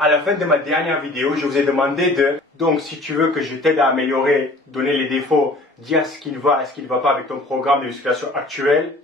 À la fin de ma dernière vidéo, je vous ai demandé donc si tu veux que je t'aide à améliorer, donner les défauts, dire ce qui va et ce qui ne va pas avec ton programme de musculation actuel,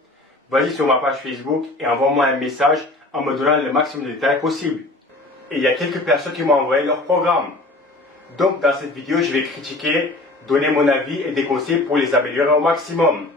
vas-y sur ma page Facebook et envoie-moi un message en me donnant le maximum de détails possible. Et il y a quelques personnes qui m'ont envoyé leur programme. Donc dans cette vidéo, je vais critiquer, donner mon avis et des conseils pour les améliorer au maximum.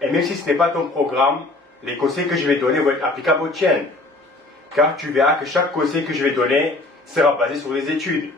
Et même si ce n'est pas ton programme, les conseils que je vais donner vont être applicables aux tiennes. Car tu verras que chaque conseil que je vais donner sera basé sur des études.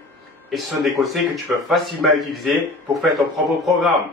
Et ce sont des conseils que tu peux facilement utiliser pour faire ton propre programme.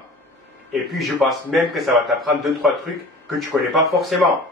Et puis je pense même que ça va t'apprendre 2-3 trucs que tu ne connais pas forcément.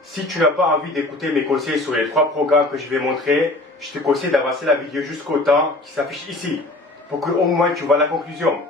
Si tu n'as pas envie d'écouter mes conseils sur les 3 programmes que je vais montrer, je te conseille d'avancer la vidéo jusqu'au temps qui s'affiche ici, pour que au moins tu vois la conclusion.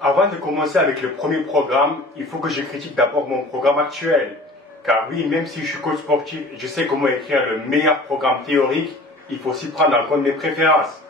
Avant de commencer avec le premier programme, il faut que je critique d'abord mon programme actuel. Car oui, même si je suis coach sportif et je sais comment écrire le meilleur programme théorique, il faut aussi prendre en compte mes préférences.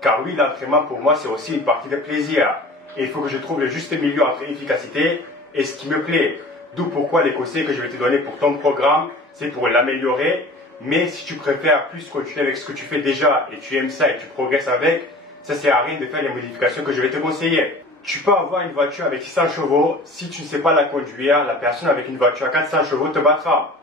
Car oui, l'entraînement pour moi c'est aussi une partie de plaisir. Et il faut que je trouve le juste milieu entre efficacité et ce qui me plaît. D'où pourquoi les conseils que je vais te donner pour ton programme, c'est pour l'améliorer. Mais si tu préfères plus continuer avec ce que tu fais déjà et tu aimes ça et tu progresses avec, ça ne sert à rien de faire les modifications que je vais te conseiller. Tu peux avoir une voiture avec 600 chevaux, si tu ne sais pas la conduire, la personne avec une voiture à 400 chevaux te battra.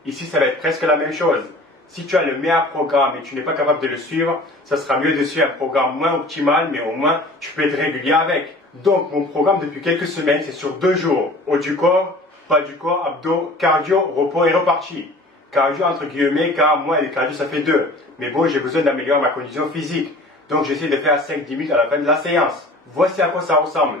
Ici, ça va être presque la même chose. Si tu as le meilleur programme et tu n'es pas capable de le suivre, ça sera mieux de suivre un programme moins optimal, mais au moins tu peux être régulier avec. Donc, mon programme depuis quelques semaines, c'est sur 2 jours. Haut du corps, bas du corps, abdos, cardio, repos et reparti. Cardio entre guillemets, car moi, le cardio, ça fait 2. Mais bon, j'ai besoin d'améliorer ma condition physique. Donc, j'essaie de faire 5-10 minutes à la fin de la séance. Voici à quoi ça ressemble.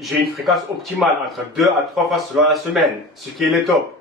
J'ai une fréquence optimale entre 2 à 3 fois selon la semaine, ce qui est le top.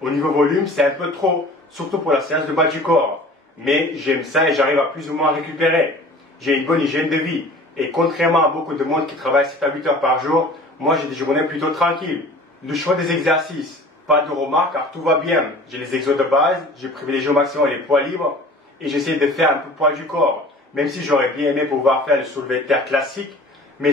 Au niveau volume, c'est un peu trop, surtout pour la séance de bas du corps. Mais j'aime ça et j'arrive à plus ou moins récupérer. J'ai une bonne hygiène de vie. Et contrairement à beaucoup de monde qui travaille 7 à 8 heures par jour, moi j'ai des journées plutôt tranquilles. Le choix des exercices, pas de remarques car tout va bien. J'ai les exos de base, j'ai privilégié au maximum les poids libres et j'essaie de faire un peu de poids du corps. Même si j'aurais bien aimé pouvoir faire le soulevé de terre classique, mais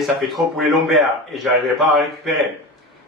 ça fait trop pour les lombaires et j'arriverai pas à récupérer.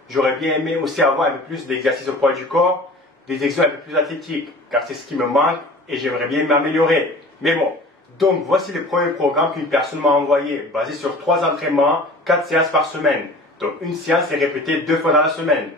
J'aurais bien aimé aussi avoir un peu plus d'exercices au poids du corps, des exos un peu plus athlétiques, car c'est ce qui me manque et j'aimerais bien m'améliorer. Mais bon, donc voici le premier programme qu'une personne m'a envoyé, basé sur 3 entraînements, 4 séances par semaine. Donc une séance est répétée 2 fois dans la semaine.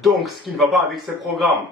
Donc ce qui ne va pas avec ce programme.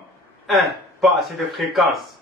1. Pas assez de fréquence.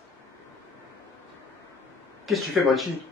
Qu'est-ce que tu fais, Banchi?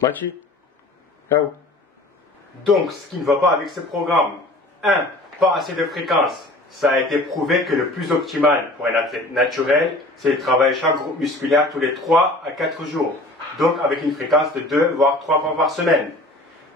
Machi, là-haut. Donc, ce qui ne va pas avec ce programme. 1. Pas assez de fréquence. Ça a été prouvé que le plus optimal pour un athlète naturel, c'est de travailler chaque groupe musculaire tous les 3 à 4 jours. Donc, avec une fréquence de 2 voire 3 fois par semaine.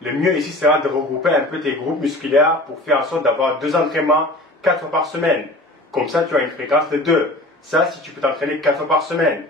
Le mieux ici sera de regrouper un peu tes groupes musculaires pour faire en sorte d'avoir 2 entraînements 4 fois par semaine. Comme ça, tu as une fréquence de 2. Ça, si tu peux t'entraîner 4 fois par semaine.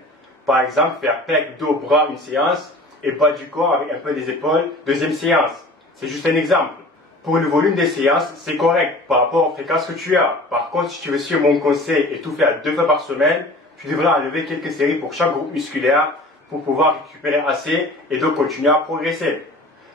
Par exemple, faire pec, dos, bras, une séance. Et bas du corps avec un peu des épaules, deuxième séance. C'est juste un exemple. Pour le volume des séances, c'est correct par rapport aux fréquences que tu as. Par contre, si tu veux suivre mon conseil et tout faire 2 fois par semaine, tu devras enlever quelques séries pour chaque groupe musculaire pour pouvoir récupérer assez et donc continuer à progresser.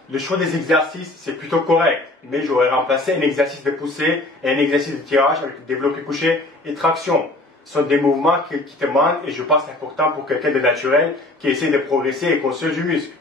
Le choix des exercices, c'est plutôt correct, mais j'aurais remplacé un exercice de poussée et un exercice de tirage avec développé couché et traction. Ce sont des mouvements qui te manquent et je pense important pour quelqu'un de naturel qui essaie de progresser et construire du muscle.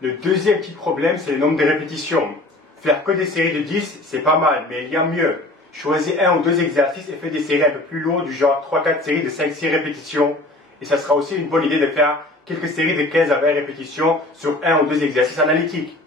Le deuxième petit problème, c'est le nombre de répétitions. Faire que des séries de 10, c'est pas mal, mais il y a mieux. Choisis 1 ou 2 exercices et fais des séries un peu plus lourdes, du genre 3-4 séries de 5-6 répétitions. Et ça sera aussi une bonne idée de faire quelques séries de 15 à 20 répétitions sur 1 ou 2 exercices analytiques.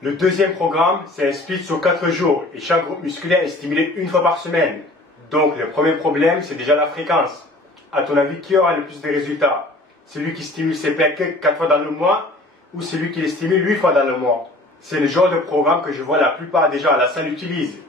Le deuxième programme, c'est un split sur 4 jours et chaque groupe musculaire est stimulé 1 fois par semaine. Donc le premier problème, c'est déjà la fréquence. À ton avis, qui aura le plus de résultats? Celui qui stimule ses pecs 4 fois dans le mois ou celui qui les stimule 8 fois dans le mois? C'est le genre de programme que je vois la plupart des gens à la salle utilisent.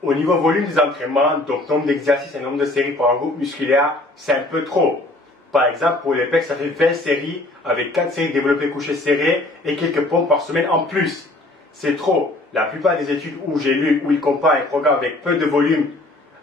Au niveau volume des entraînements, donc nombre d'exercices et nombre de séries par un groupe musculaire, c'est un peu trop. Par exemple, pour les pecs, ça fait 20 séries avec 4 séries développées couchées serrées et quelques pompes par semaine en plus. C'est trop. La plupart des études où j'ai lu, où ils comparent un programme avec peu de volume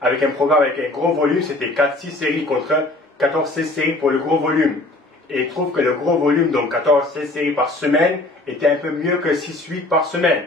avec un programme avec un gros volume, c'était 4-6 séries contre 14-16 séries pour le gros volume. Et il trouve que le gros volume, donc 14-16 séries par semaine, était un peu mieux que 6-8 par semaine.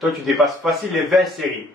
Toi, tu dépasses facile les 20 séries.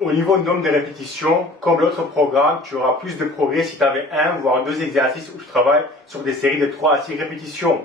Au niveau du nombre de répétitions, comme l'autre programme, tu auras plus de progrès si tu avais un voire deux exercices où tu travailles sur des séries de 3 à 6 répétitions.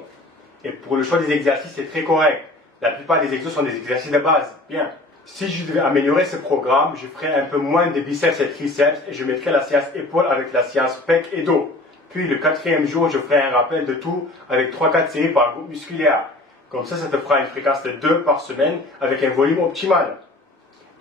Et pour le choix des exercices, c'est très correct. La plupart des exos sont des exercices de base. Bien. Si je devais améliorer ce programme, je ferais un peu moins de biceps et triceps et je mettrais la séance épaules avec la séance pec et dos. Puis le 4e jour, je ferai un rappel de tout avec 3-4 séries par groupe musculaire. Comme ça te fera une fréquence de 2 par semaine avec un volume optimal.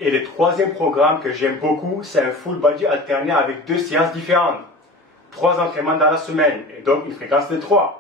Et le 3e programme que j'aime beaucoup, c'est un full body alterné avec 2 séances différentes. 3 entraînements dans la semaine et donc une fréquence de 3.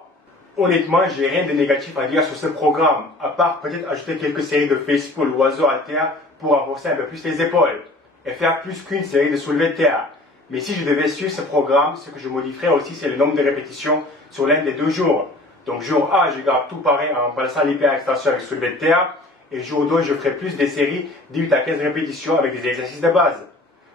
Honnêtement, j'ai rien de négatif à dire sur ce programme, à part peut-être ajouter quelques séries de face pull ou oiseau halter pour renforcer un peu plus les épaules et faire plus qu'une série de soulevés de terre. Mais si je devais suivre ce programme, ce que je modifierais aussi, c'est le nombre de répétitions sur l'un des 2 jours. Donc jour A, je garde tout pareil en remplaçant l'hyperextension avec soulevé de terre. Et jour 2, je ferai plus des séries de 8 à 15 répétitions avec des exercices de base.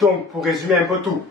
Donc, pour résumer un peu tout,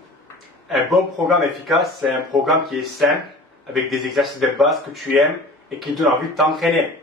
un bon programme efficace, c'est un programme qui est simple, avec des exercices de base que tu aimes et qui te donne envie de t'entraîner.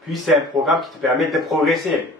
Puis, c'est un programme qui te permet de progresser,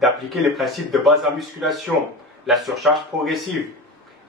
d'appliquer les principes de base en musculation, la surcharge progressive.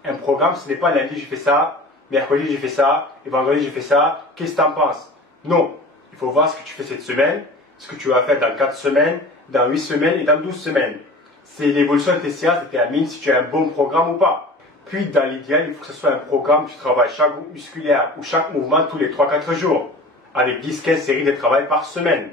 Un programme, ce n'est pas lundi, je fais ça, mercredi, j'ai fait ça, et vendredi, j'ai fait ça, qu'est-ce que tu en penses? Non, il faut voir ce que tu fais cette semaine, ce que tu vas faire dans 4 semaines, dans 8 semaines et dans 12 semaines. C'est l'évolution de tes séances qui détermine si tu as un bon programme ou pas. Puis, dans l'idéal, il faut que ce soit un programme où tu travailles chaque groupe musculaire ou chaque mouvement tous les 3-4 jours, avec 10-15 séries de travail par semaine.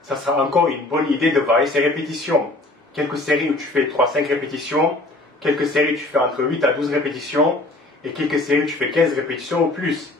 Ça sera encore une bonne idée de varier ses répétitions. Quelques séries où tu fais 3-5 répétitions, quelques séries où tu fais entre 8 à 12 répétitions, et quelques séries où tu fais 15 répétitions ou plus.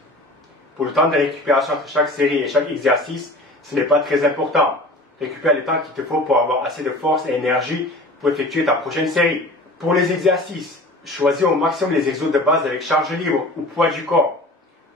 Pour le temps de récupération entre chaque série et chaque exercice, ce n'est pas très important. Récupère le temps qu'il te faut pour avoir assez de force et énergie pour effectuer ta prochaine série. Pour les exercices, choisis au maximum les exos de base avec charge libre ou poids du corps.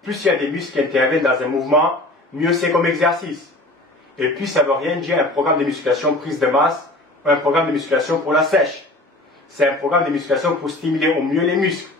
Plus il y a des muscles qui interviennent dans un mouvement, mieux c'est comme exercice. Et puis ça ne veut rien dire un programme de musculation prise de masse ou un programme de musculation pour la sèche. C'est un programme de musculation pour stimuler au mieux les muscles.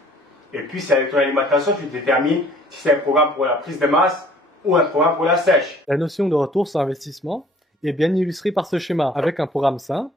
Et puis c'est avec ton alimentation que tu détermines si c'est un programme pour la prise de masse ou un programme pour la sèche. La notion de retour sur investissement est bien illustrée par ce schéma. Avec un programme simple,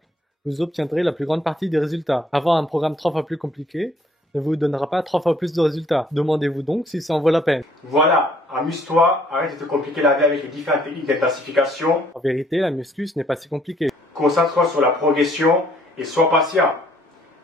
vous obtiendrez la plus grande partie des résultats. Avoir un programme 3 fois plus compliqué ne vous donnera pas 3 fois plus de résultats. Demandez-vous donc si ça en vaut la peine. Voilà, amuse-toi, arrête de te compliquer la vie avec les différentes techniques d'intensification. En vérité, la muscu, ce n'est pas si compliqué. Concentre-toi sur la progression et sois patient.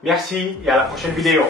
Merci et à la prochaine vidéo.